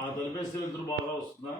ఆ తలిపేస్తే ఇద్దరు బాగా వస్తుందా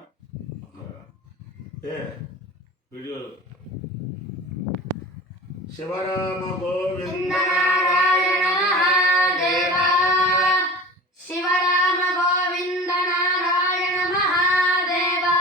ఏ వీడియో శివరామ గోవింద నారాయణ మహాదేవా శివరామ గోవింద నారాయణ మహాదేవా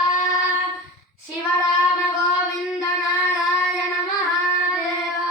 శివరామ గోవింద నారాయణ మహాదేవా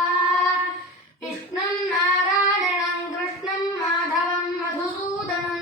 విష్ణుం నారాయణం కృష్ణం మాధవం మధుసూదనం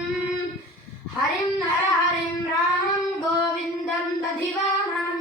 హరిం నరహరిం రామం గోవిందం దధివామనం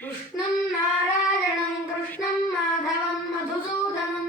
కృష్ణం నారాయణం కృష్ణం మాధవం మధుసూదనం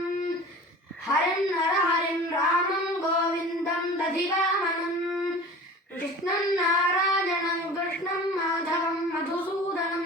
హరిం నరహరిం రామం గోవిందం దధివామనం కృష్ణం నారాయణం కృష్ణం మాధవం మధుసూదనం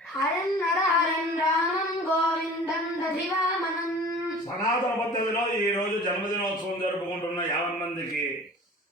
హరిం నరహరిం రామం గోవిందం దధివామనం. సనాతన పద్ధతిలో ఈరోజు జన్మదినోత్సవం జరుపుకుంటున్న 50 మందికి,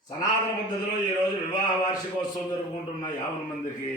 సనాతన పద్ధతిలో ఈరోజు వివాహ వార్షికోత్సవం జరుపుకుంటున్న 50 మందికి,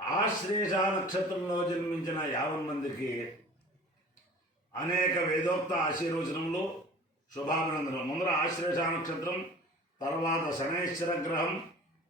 ఆశ్లేష నక్షత్రంలో జన్మించిన 50 మందికి అనేక వేదోక్త ఆశీర్వచనములు, శుభాభినందనలు. ముందర ఆశ్లేష నక్షత్రం, తర్వాత శనైశ్వర గ్రహం,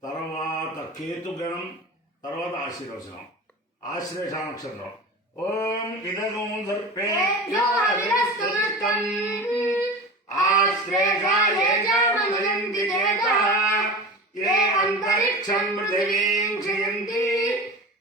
తర్వాత కేతుగణం, తర్వాత ఆశీర్వచనం. ఆశ్లేష నక్షత్రం ఓం ఇదగం సర్పేభ్యో అవిరస్తు దృష్టం ఆశ్లేషాయ జామనయంతి దేవః ఏ అంతరిక్షం పృథివీం క్షయంతి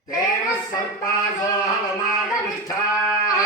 తేన సర్పాసో హవమాగమిష్ఠాః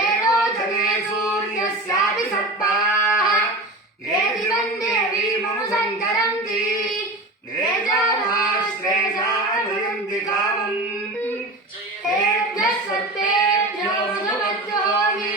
ఏ రోచనే సూర్యస్యాపి సర్పాః ఏ దివం దేవీమనుసంచరంతి ఏ జామాశ్లేషానయంతి కామం తేభ్యః సర్పేభ్యో మధుమధ్యోమి.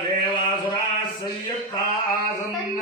దేవాసురాः సంయుక్తాः ఆసన్న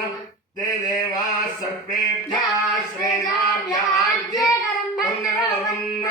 ते देवाः सर्पेभ्यः श्रेयाभ्याद्येकरम्भन्नरवन्न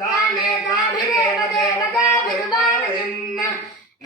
तानेताभिरेव देवताभिर्वादयन्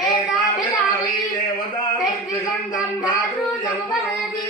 एताभिरावै देवताभिर्विगन्धं धातृजमुपनयति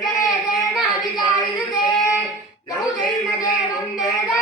तेन अभिजायते यौजैन देवं वेद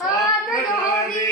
सोऽत्रयोति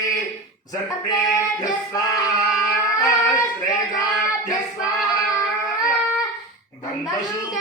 सर्पेभ्यः स्वाहा श्रेयाभ्यः स्वाहा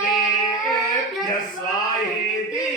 गन्धशूकेभ्यः स्वाहेति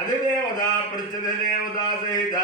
अधिदेवता प्रत्यधिदेवता सहित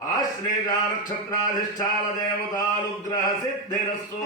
आश्लेषा नक्षत्राधिष्ठान देवतानुग्रह सिद्धिरस्तु.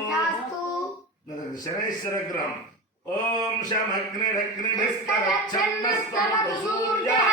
शनैश्वर ग्रहम् ओम शमग्निरग्निभिस्तरच्छन्नस्तमतु सूर्यः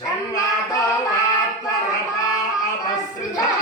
शन्वातो वात्वरपा अपसृजः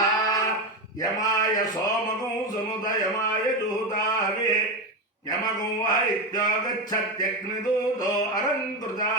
यमाय सोमगुं समुदयमाय जुहुतावे यमगुं वैद्यो गच्छत्यग्निदूतो अरङ्कृतः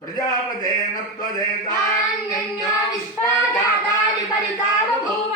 प्रजापतेन त्वदेतान्यन्यो विश्वाजातानि परितावभूव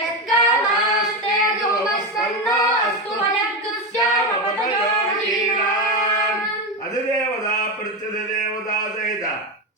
यद्गामास्ते धूमस्सन्नो अस्तु वयग्स्यामपतयोर्हीणाम्. अधिदेवता प्रत्यधिदेवता सहित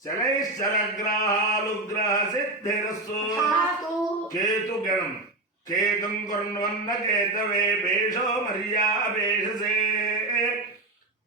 शनैश्चर ग्रहानुग्रह सिद्धिरस्तु. केतुगणं केतुं कुर्वन्न केतवे भेषो मर्याभेषसे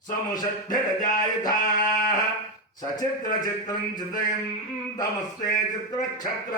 समुषद्भिरजायथाः सचित्रचित्रं चित्रयन्तमस्ते चित्रक्षत्र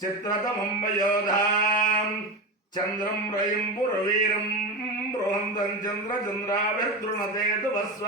चित्रतमं वयोधां चन्द्रं रयिं पुरवीरं बृहन्तं चन्द्रचन्द्राभिर्गृणते तुभस्व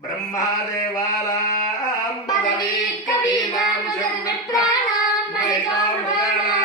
ब्रह्मादेवानां पदवी कवीनां जन्मत्राणां महेशावृतानां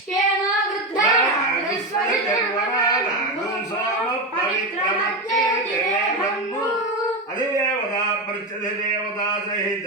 श्येनो वृद्धानां विश्वजिर्वरानां सोमपवित्रमत्येति देवन्मु. अधिदेवता प्रत्यधिदेवता सहित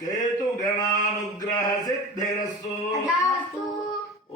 केतुगणानुग्रह सिद्धिरस्तु.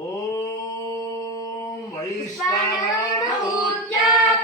ओम वैश्वानरो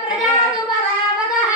प्रजातु परावतः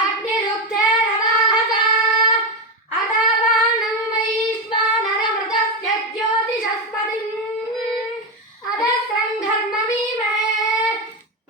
अग्निरुक्तेरवाहसा अदावानं वैश्वानरमृतस्य ज्योतिषस्पतिम् अदस्रं घर्मवीमहे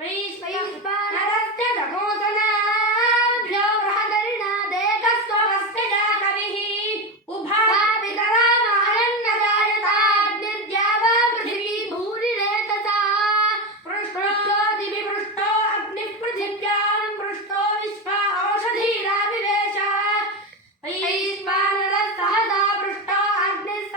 वैश्वानरस्य दघोसनाभ्यो बृहदरिणा देकस्त्वमस्य कविः उभापितरामायन्न जायता अग्निर्द्यावा पृथिवी भूरिरेतसा कृष्णो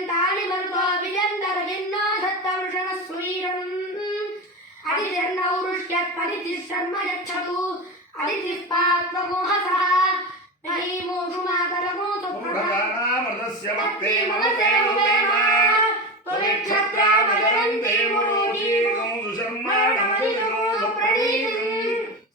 దంతాని మరుతో విజందర విన్నో దత్తవృషణ స్వీరం అడిర్నౌరుష్యత్ పరితి శర్మ యచ్చతు అడితిస్పాత్మోహసః మహీమోషు మాతరమో సుప్రధానామృతస్య మత్తే మమతే మువేమ త్వరిక్షత్రామజరంతే మురోజీ సుశర్మాణమదిగో సుప్రణీతిం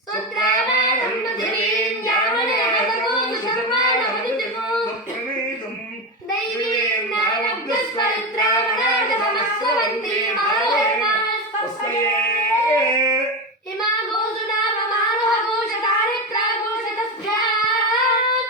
సుత్రామాణం మధురీం యావనేవతమో సుశర్మాణమదిగో సుప్రణీతిం దైవీం నాలబ్ధస్వరిత్రామరాజ సమస్వవంతి మాలోయమాస్పస్తయే ఇమా గోసునామ మానవ ఘోష దారిద్ర ఘోషతస్యాత్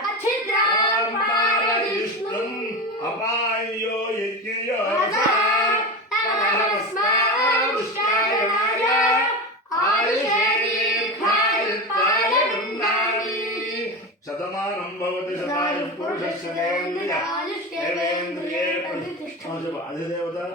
అచ్ఛిద్రాం పారవిష్ణుం అపాయో యజ్ఞయో తమస్మాదుష్టాయనాయ ఆయుషే దీర్ఘాయుత్పాయ బృందాని శతమానం భవతి శతాయు పురుషస్య దేవేంద్రియే ప్రతిష్ఠితం.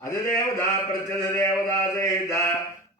అధిదేవత ప్రత్యధిదేవత సహిత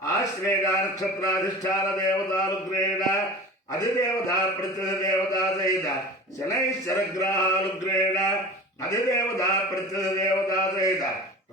ఆశ్రేయ నక్షత్రాధిష్టాన దేవతానుగ్రహేణ అధిదేవత ప్రత్యధిదేవత సహిత శనైశ్చరగ్రహానుగ్రహేణ అధిదేవత ప్రత్యధిదేవత సహిత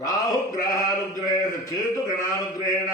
రాహుగ్రహానుగ్రహేణ కేతుగణానుగ్రహేణ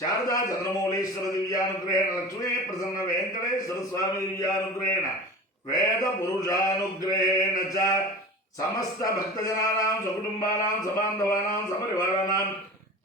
శారదా చంద్రమౌళీశ్వర దివ్యానుగ్రహేణ లక్ష్మీ ప్రసన్న వెంకటేశ్వర స్వామి దివ్యానుగ్రహేణ వేద పురుషానుగ్రహేణ చ సమస్త భక్తజనానాం సకుటుంబానాం సబాంధవానాం సపరివారానాం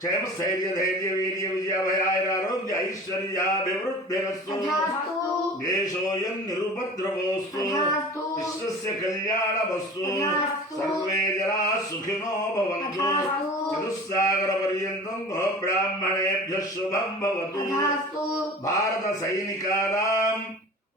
క్షేమ స్థైర్య ధైర్య వీర్య విజయాభయారోగ్య ఐశ్వర్యాభివృద్ధిరస్తు తథాస్తు దేశోయం నిరుపద్రవోస్తు తథాస్తు విశ్వస్య కళ్యాణమస్తు తథాస్తు సర్వే జనా సుఖినో భవంతు తథాస్తు చతుస్సాగర పర్యంతం గో బ్రాహ్మణేభ్యః శుభం భవతు తథాస్తు భారత సైనికానాం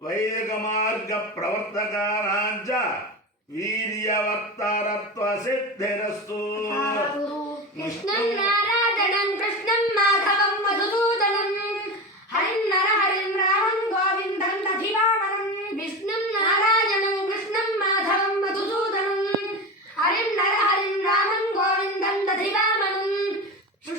వైదిక మార్గ ప్రవర్తకానాం చ వీర్యవత్తరత్వ సిద్ధిరస్తు కృష్ణం